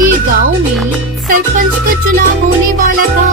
के गांव में सरपंच का चुनाव होने वाला था।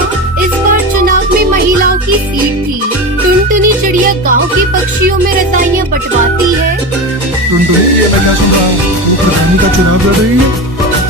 इस बार चुनाव में महिलाओं की सीट थी। टुनटुनी चिड़िया गांव के पक्षियों में रजाइयाँ बंटवाती है। टुनटुनी, ये मैं क्या सुन रहा हूँ? वो प्रधानी का चुनाव लड़ रही है।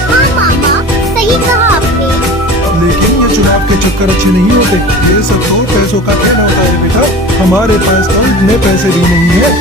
हाँ मामा, सही कहा आपने। लेकिन ये चुनाव के चक्कर अच्छे नहीं होते। ये सब तो पैसों का खेल होता है बेटा। हमारे पास तो इतने पैसे भी नहीं है।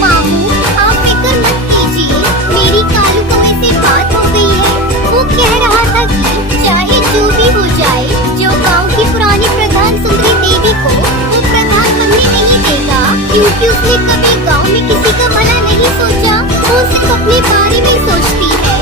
मामू, आप फिक्र मत कीजिए। मेरी कालू कौवे से बात हो गई है। वो कह रहा था कि चाहे जो भी हो जाए, जो गांव की पुरानी प्रधान सुंदरी देवी को वो प्रधान बनने नहीं देगा, क्योंकि उसने कभी गांव में किसी का भला नहीं सोचा। वो सिर्फ अपने बारे में सोचती है।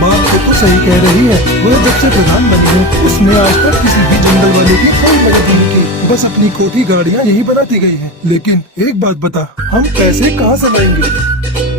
बात तो सही कह रही है। वह जब से प्रधान बनी है, उसने आज तक किसी भी जंगल वाले की कोई मदद नहीं की। बस अपनी खोटी गाड़ियाँ यही बनाती गई है। लेकिन एक बात बता, हम पैसे कहाँ से लाएंगे?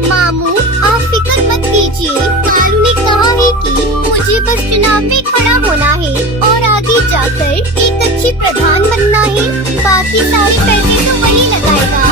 मामू, आप फिक्र मत कीजिए। कालू ने कहा है कि मुझे बस चुनाव में खड़ा होना है और आगे जाकर एक अच्छी प्रधान बनना है। बाकी सारे पैसे तो वही लगाएगा।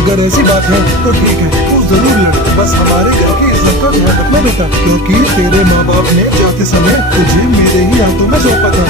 अगर ऐसी बात है तो ठीक है, तू जरूर लड़। बस हमारे घर की इज्जत का ध्यान रखना बेटा, क्योंकि तेरे माँ बाप ने जाते समय तुझे मेरे ही हाथों में सौंपा था।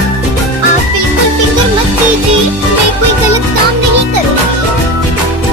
आप बिल्कुल फिक्र मत कीजिए। मैं कोई गलत काम नहीं करूँगी।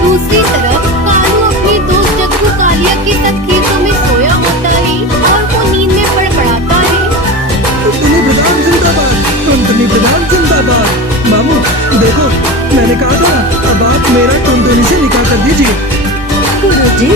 दूसरी तरफ कालू अपने दोस्त जग्गू कालिया के साथ खेतों में सोया होता है और वो नींद में बड़बड़ाता है। टुनटुनी प्रधान जिंदाबाद, टुनटुनी प्रधान जिंदाबाद। मामू देखो, मैंने कहा था अब आप मेरा टुनटुनी से निकाह कर दीजिए। गुरुजी,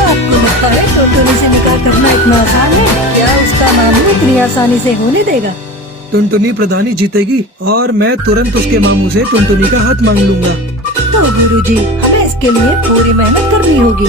आपको लगता है टुनटुनी से निकाह करना इतना आसान है? क्या उसका मामू इतनी आसानी से होने देगा? टुनटुनी प्रधानी जीतेगी और मैं तुरंत उसके मामू से टुनटुनी का हाथ मांग लूंगा। तो गुरुजी, हमें इसके लिए पूरी मेहनत करनी होगी।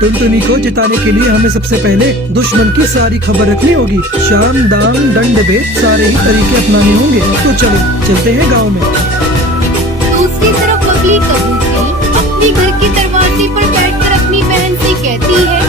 टुनटुनी को जिताने के लिए हमें सबसे पहले दुश्मन की सारी खबर रखनी होगी। शाम दाम दंड भेद सारे ही तरीके अपनाने होंगे। तो चलो चलते हैं गाँव में। दूसरी तरफ बबली कबूतरी अपने घर के दरवाजे पर बैठकर अपनी बहन से कहती है,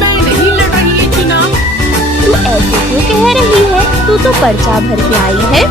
मैं नहीं लड़ रही है चुनाव। तू ऐसे क्यों कह रही है? तू तो पर्चा भर के आई है।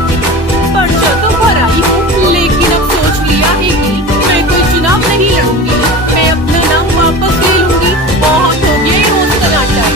पर्चा तो भर आई हूँ, लेकिन अब सोच लिया है कि मैं कोई चुनाव नहीं लड़ूंगी। मैं अपना नाम वापस ले लूंगी। बहुत हो गया ये रोज का नाटक।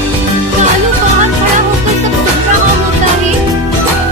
कालू बाहर खड़ा होकर सब सुन रहा होता है।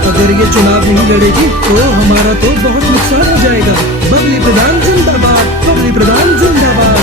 अगर ये चुनाव नहीं लड़ेगी तो हमारा तो बहुत नुकसान हो जाएगा। बबली प्रधान जिंदाबाद, बबली प्रधान जिंदाबाद।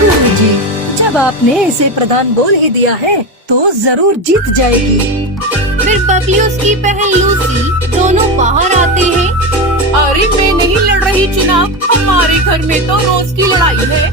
गुरुजी, जब आपने इसे प्रधान बोल ही दिया है तो जरूर जीत जाएगी। फिर बबली और उसकी बहन लूसी दोनों बाहर आते हैं। अरे मैं नहीं लड़ रही चुनाव, हमारे घर में तो रोज की लड़ाई है।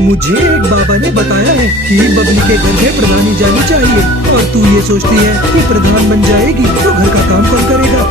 मुझे एक बाबा ने बताया है कि बबली के घर में प्रधानी जानी चाहिए, और तू ये सोचती है कि प्रधान बन जाएगी तो घर का काम कौन करेगा?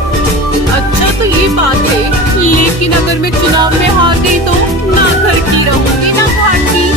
अच्छा तो ये बात है, लेकिन अगर मैं चुनाव में हार गई तो ना घर की रहूंगी ना घाट की।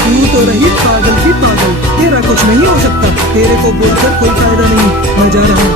तू तो रही पागल की पागल। तेरा कुछ नहीं हो सकता। तेरे को बोलकर कोई फायदा नहीं। मैं जा रहा हूँ।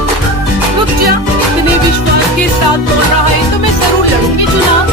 रुक जा, इतने विश्वास के साथ बोल रहा है तो मैं जरूर लड़ूंगी चुनाव।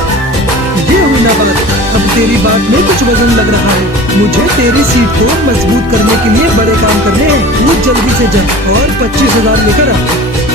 ये हुई ना बात। अब तेरी बात में कुछ वजन लग रहा है। मुझे तेरी सीट को मजबूत करने के लिए बड़े काम करने हैं। तू जल्दी से जा और 25,000 लेकर आ।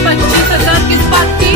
25,000 किस बात की?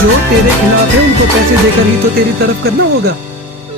जो तेरे खिलाफ है उनको पैसे देकर ही तो तेरी तरफ करना होगा।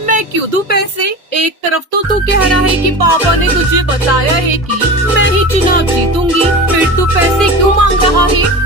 मैं क्यों दूं पैसे? एक तरफ तो तू कह रहा है कि पापा ने तुझे बताया है कि मैं ही चुनाव जीतूंगी, फिर तू पैसे क्यों मांग रहा है?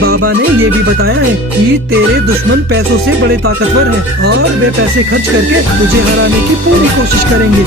बाबा ने ये भी बताया है कि तेरे दुश्मन पैसों से बड़े ताकतवर हैं और वे पैसे खर्च करके तुझे हराने की पूरी कोशिश करेंगे।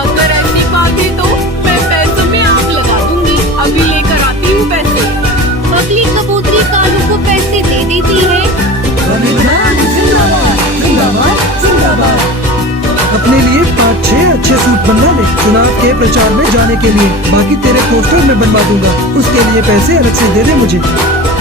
अगर ऐसी बात है तो मैं पैसों में आग लगा दूंगी। अभी लेकर आती हूँ पैसे। बबली कबूतरी कालू को पैसे दे देती है। बबली प्रधान जिंदाबाद, जिंदाबाद, जिंदाबाद। अपने लिए 5-6 अच्छे सूट बनवा ले चुनाव के प्रचार में जाने के लिए। बाकी तेरे पोस्टर में बनवा दूंगा। उसके लिए पैसे अलग से दे दे मुझे।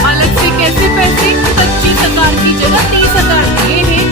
अलग से कैसे पैसे? 25,000 की जगह 30,000 दिए हैं।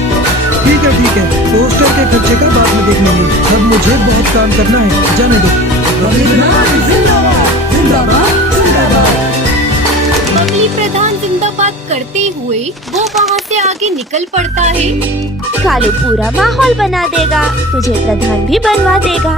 ठीक है, पोस्टर के खर्चे का बाद में देख लेंगे। अब मुझे बहुत काम करना है, जाने दो। बबली प्रधान जिंदाबाद, जिंदाबाद, जिंदाबाद। बबली प्रधान जिंदाबाद करते हुए वो वहाँ से आगे निकल पड़ता है। कालू पूरा माहौल बना देगा, तुझे प्रधान भी बनवा देगा।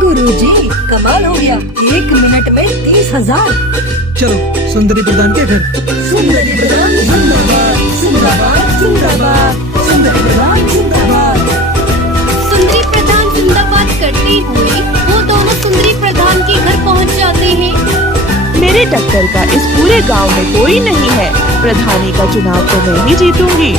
गुरुजी, कमाल हो गया। 1 मिनट में 30,000। चलो सुंदरी प्रधान के घर। सुंदरी प्रधान जिंदाबाद, जिंदाबाद, जिंदाबाद। सुंदरी प्रधान जिंदाबाद। सुंदरी प्रधान जिंदाबाद करते हुए वो दोनों सुंदरी प्रधान के घर पहुंच जाते हैं। मेरे मेरे टक्कर का इस पूरे गांव में कोई नहीं है। प्रधानी का चुनाव तो मैं ही जीतूंगी।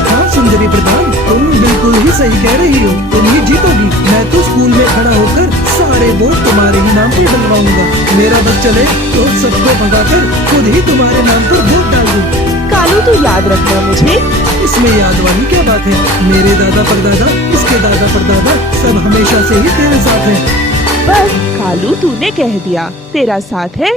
हाँ सुंदरी प्रधान, तुम बिल्कुल ही सही कह रही हो, तुम ही जीतोगी। मैं तो स्कूल में खड़ा होकर सारे वोट तुम्हारे ही नाम पर डलवाऊंगा। मेरा बस चले तो सबको भगाकर खुद ही तुम्हारे नाम पर वोट डाल दूं। कालू तू याद रखना मुझे। इसमें याद वाली क्या बात है, मेरे दादा परदादा, इसके दादा परदादा सब हमेशा से ही तेरे साथ हैं। बस कालू तूने कह दिया तेरा साथ है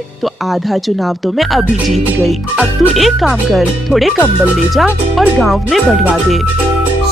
तो आधा चुनाव तो मैं अभी जीत गई। अब तू एक काम कर, थोड़े कंबल ले जा और गांव में बंटवा दे।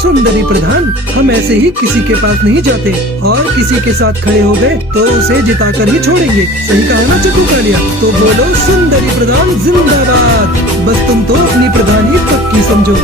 सुंदरी प्रधान, हम ऐसे ही किसी के पास नहीं जाते और किसी के साथ खड़े हो गए तो उसे जिताकर ही छोड़ेंगे। सही कहा ना चक्कू कालिया? तो बोलो सुंदरी प्रधान जिंदाबाद। बस तुम तो अपनी प्रधानी पक्की समझो।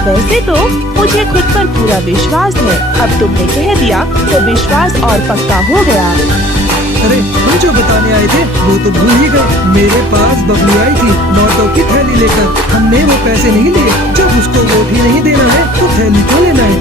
वैसे तो मुझे खुद पर पूरा विश्वास है, अब तुमने कह दिया तो विश्वास और पक्का हो गया। अरे हम जो बताने आए थे वो तो भूल ही गए। मेरे पास बबली आई थी नोटों की थैली लेकर, हमने वो पैसे नहीं लिए। जब उसको वोट ही नहीं देना है तो थैली क्यों लेना है?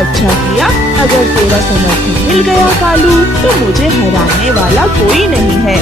अच्छा किया, अगर तेरा समर्थन मिल गया कालू तो मुझे हराने वाला कोई नहीं है।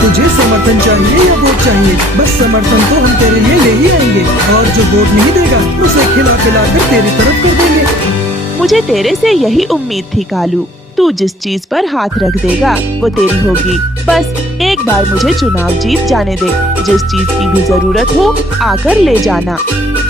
तुझे समर्थन चाहिए या वोट चाहिए? बस समर्थन तो हम तेरे लिए ले ही आएंगे और जो वोट नहीं देगा उसे खिला पिला कर तेरी तरफ कर देंगे। मुझे तेरे से यही उम्मीद थी कालू, तू जिस चीज पर हाथ रख देगा वो तेरी होगी। बस एक बार मुझे चुनाव जीत जाने दे, जिस चीज की भी जरूरत हो आकर ले जाना।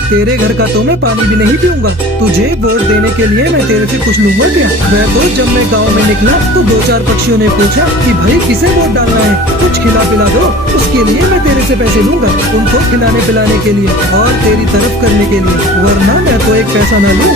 तेरे घर का तो मैं पानी भी नहीं पीऊंगा। तुझे वोट देने के लिए मैं तेरे से कुछ लूंगा क्या? मैं तो जब मैं गांव में निकला तो 2-4 पक्षियों ने पूछा कि भाई किसे वोट डालना है, कुछ खिला पिला दो। उसके लिए मैं तेरे से पैसे लूंगा, उनको खिलाने पिलाने के लिए और तेरी तरफ करने के लिए, वरना मैं तो एक पैसा न लूं।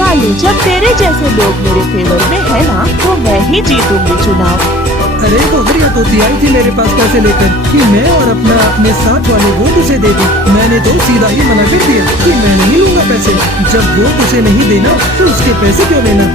कालू, जब तेरे जैसे लोग मेरे फेवर में है ना तो मैं ही जीतूंगी चुनाव। अरे वो हरिया तोती आई थी मेरे पास पैसे लेकर कि मैं और अपने साथ वाले वोट उसे दे दूं। मैंने तो सीधा ही मना कर दिया कि मैं नहीं लूंगा पैसे। जब वोट उसे नहीं देना तो उसके पैसे क्यों लेना?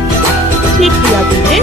ठीक किया तूने।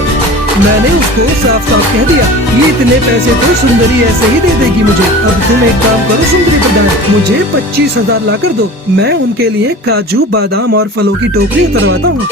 मैंने उसको साफ साफ कह दिया कि इतने पैसे तो सुंदरी ऐसे ही दे देगी मुझे। अब तुम एक काम करो सुंदरी प्रधान, मुझे 25,000 ला कर दो। मैं उनके लिए काजू बादाम और फलों की टोकरी उतरवाता हूँ।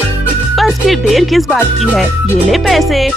बस फिर देर किस बात की है, ये ले पैसे।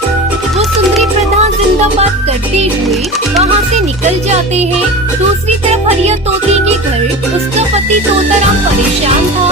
वो सुंदरी प्रधान जिंदाबाद करते हुए वहाँ से निकल जाते हैं। दूसरी तरफ हरिया तोती के घर उसका पति तोताराम परेशान था।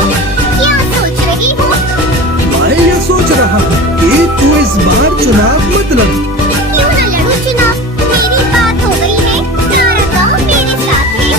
क्या सोच रही हो? मैं ये सोच रहा हूँ कि तू इस बार चुनाव मत लड़। क्यों न लड़ूं चुनाव? मेरी बात हो गई है, सारा गांव मेरे साथ है।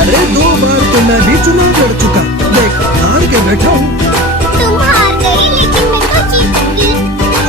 अरे 2 बार तो मैं भी चुनाव लड़ चुका, देख हार के बैठा हूँ। तुम हार गए लेकिन मैं तो जीतूंगी।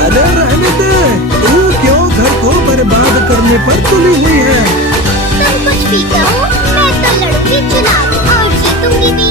अरे रहने दे, तू क्यों घर को बर्बाद करने पर तुली हुई है? तुम कुछ भी कहो, मैं तो लड़ूंगी चुनाव और जीतूंगी भी।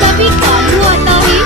तभी कालू आता है।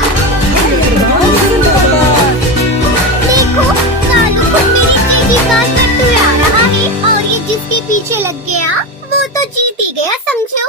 देखो कालू को मेरी जीजी कार करते हुए आ रहा है और ये जिसके पीछे लग गया वो तो जीत ही गया समझो।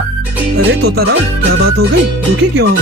अरे तोताराम, क्या बात हो गई? दुखी क्यों हो?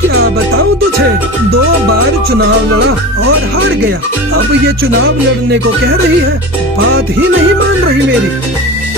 क्या बताऊं तुझे, 2 बार चुनाव लड़ा और हार गया। अब ये चुनाव लड़ने को कह रही है, बात ही नहीं मान रही मेरी।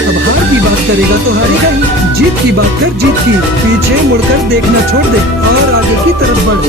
अब हार की बात करेगा तो हारेगा ही, जीत की बात कर जीत की। पीछे मुड़कर देखना छोड़ दे और आगे की तरफ बढ़।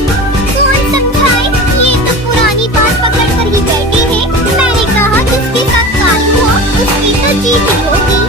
कौन समझाए, ये तो पुरानी बात पकड़ कर ही बैठे हैं। मैंने कहा जिसके साथ कालू हो उसकी तो जीत ही होगी।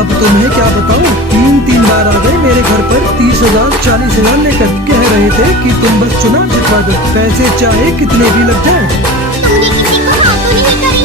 अब तुम्हें क्या बताऊं, 3 बार आ गए मेरे घर पर 30,000 40,000 लेकर। कह रहे थे कि तुम बस चुनाव जितवा दो, पैसे चाहे कितने भी लग जाए। तुमने किसी को हाँ तो नहीं करी?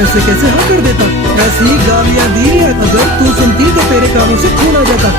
ऐसे कैसे हाँ कर देता? ऐसी गालियाँ दी है, अगर तू सुनती तो तेरे कानों से खून आ जाता।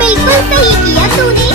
बिल्कुल सही किया तूने।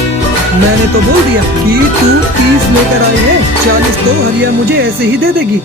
मैंने तो बोल दिया कि तू 30 लेकर आई है, 40 तो हरिया मुझे ऐसे ही दे देगी।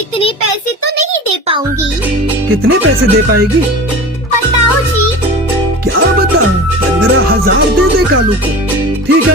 इतने पैसे तो नहीं दे पाऊंगी। कितने पैसे दे पाएगी? बताओ जी। क्या बताऊं, 15,000 दे दे कालू को।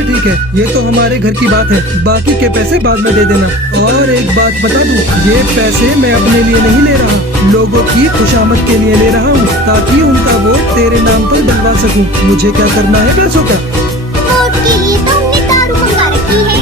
ठीक है, ये तो हमारे घर की बात है, बाकी के पैसे बाद में दे देना। और एक बात बता दूं, ये पैसे मैं अपने लिए नहीं ले रहा, लोगों की खुशामद के लिए ले रहा हूँ, ताकि उनका वोट तेरे नाम पर डलवा सकूं। मुझे क्या करना है पैसों का? वोट के लिए तो हमने दारू मंगा रखी है।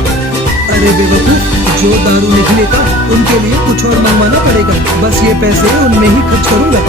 अरे बेवकूफ, जो दारू नहीं लेता उनके लिए कुछ और मंगवाना पड़ेगा। बस ये पैसे उनमें ही खर्च करूँगा।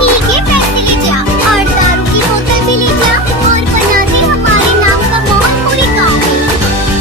ठीक है, पैसे ले जा और दारू की बोतल भी ले जा और बना दे हमारे नाम का मोहर पूरे गाँव में।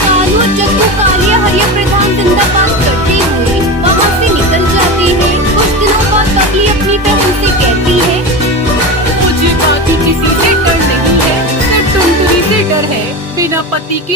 कालू और चक्कू कालिया हरिया प्रधान जिंदाबाद करते हुए वहाँ से निकल जाते हैं। कुछ दिनों बाद बबली अपनी बहन से कहती है,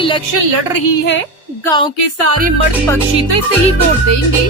इलेक्शन लड़ रही है, गांव के सारे मर्द पक्षी तो इसे ही वोट देंगे।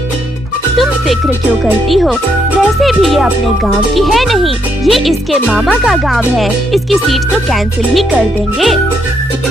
तुम फिक्र क्यों करती हो? वैसे भी ये अपने गांव की है नहीं, ये इसके मामा का गांव है। इसकी सीट तो कैंसिल ही कर देंगे।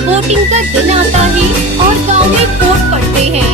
वोटिंग का दिन आता है और गांव में वोट पड़ते हैं।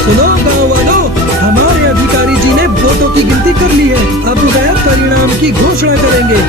सुनो गाँव वालों, हमारे अधिकारी जी ने वोटों की गिनती कर ली है। अब वह परिणाम की घोषणा करेंगे।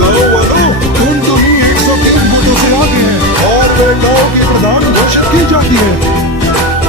गाँव वालों, टुनटुनी 103 वोटों से आगे है और वे गाँव की प्रधान घोषित की जाती है।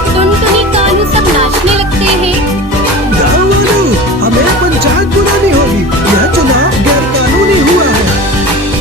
टुनटुनी कालू सब नाचने लगते हैं। गाँव वालों, हमें पंचायत बुलानी होगी। यह चुनाव गैर कानूनी हुआ है।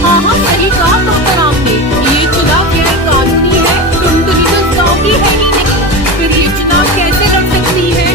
हाँ हाँ, सही कहा डॉक्टर आपने, ये चुनाव गैर कानूनी है। टुनटुनी तो इस गाँव की है ही नहीं, फिर ये चुनाव कैसे लड़ सकती है?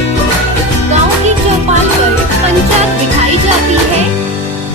गांव की चौपाल पर पंचायत बिठाई जाती है।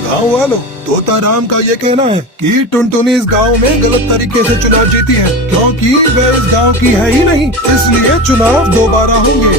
गाँव वालों, तोताराम का ये कहना है कि टुनटुनी इस गांव में गलत तरीके से चुनाव जीती है, क्योंकि वह इस गांव की है ही नहीं, इसलिए चुनाव दोबारा होंगे।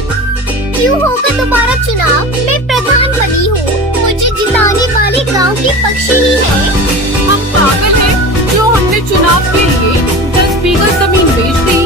क्यों होगा दोबारा चुनाव? मैं प्रधान बनी हूँ, मुझे जिताने वाले गांव के पक्षी ही है। हम पागल हैं जो हमने चुनाव के लिए 10 बीघा जमीन बेच दी।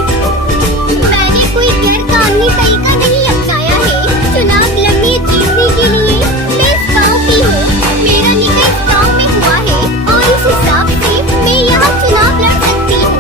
मैंने कोई गैर कानूनी तरीका नहीं अपनाया है। चुनाव लड़ने जीतने के लिए मैं इस गांव की हूँ। मेरा निकाह इस गांव में हुआ है और इस हिसाब से मैं यहाँ चुनाव लड़ सकती हूँ।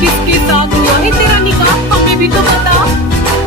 किसके साथ हुआ है तेरा निकाह, हमें भी तो बता।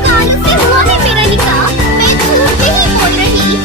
कालू से हुआ है मेरा निकाह, मैं झूठ नहीं बोल रही।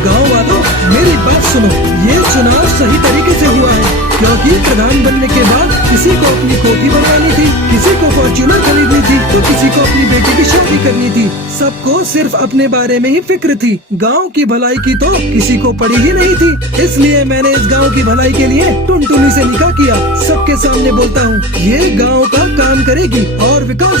गाँव वालों, मेरी बात सुनो, ये चुनाव सही तरीके से हुआ है, क्योंकि प्रधान बनने के बाद किसी को अपनी कोठी बनवानी थी, किसी को फॉर्च्यूनर खरीदनी थी, तो किसी को अपनी बेटी की शादी करनी थी। सबको सिर्फ अपने बारे में ही फिक्र थी। गांव की भलाई की तो किसी को पड़ी ही नहीं थी। इसलिए मैंने इस गांव की भलाई के लिए टुनटुनी से निकाह किया। सबके सामने बोलता हूँ, ये गांव का काम करेगी और विकास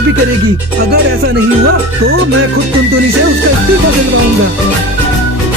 भी करेगी। अगर ऐसा नहीं हुआ तो मैं खुद टुनटुनी से उसका इस्तीफा दिलवाऊंगा।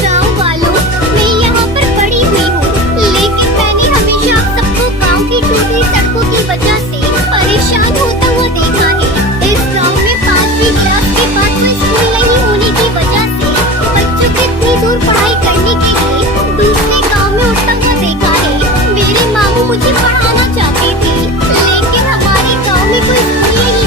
गाँव वालों, मैं यहाँ पर खड़ी हुई हूँ, लेकिन मैंने हमेशा आप सबको गाँव की टूटी सड़कों की वजह से परेशान होता हुआ देखा है। इस गाँव में 5वीं क्लास के बाद कोई स्कूल नहीं होने की वजह से बच्चों को इतनी दूर पढ़ाई करने के लिए दूसरे गाँव में उठता हुआ देखा है। मेरे मामू मुझे पढ़ाना चाहते थे, लेकिन हमारे गाँव में कोई स्कूल नहीं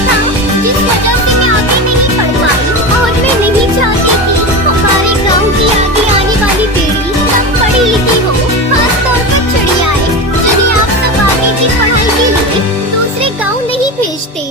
था, जिस वजह से मैं आगे नहीं पढ़ पाई। और मैं नहीं चाहती कि हमारे गाँव की आगे आने वाली पीढ़ी सब पढ़ी लिखी हो, खासतौर पर चिड़ियाएं, जिन्हें आप सब आगे की पढ़ाई के लिए दूसरे गाँव नहीं भेजते।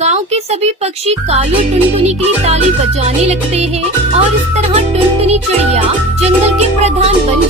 गांव के सभी पक्षी कालू टुनटुनी के लिए ताली बजाने लगते हैं और इस तरह टुनटुनी चिड़िया जंगल के प्रधान बन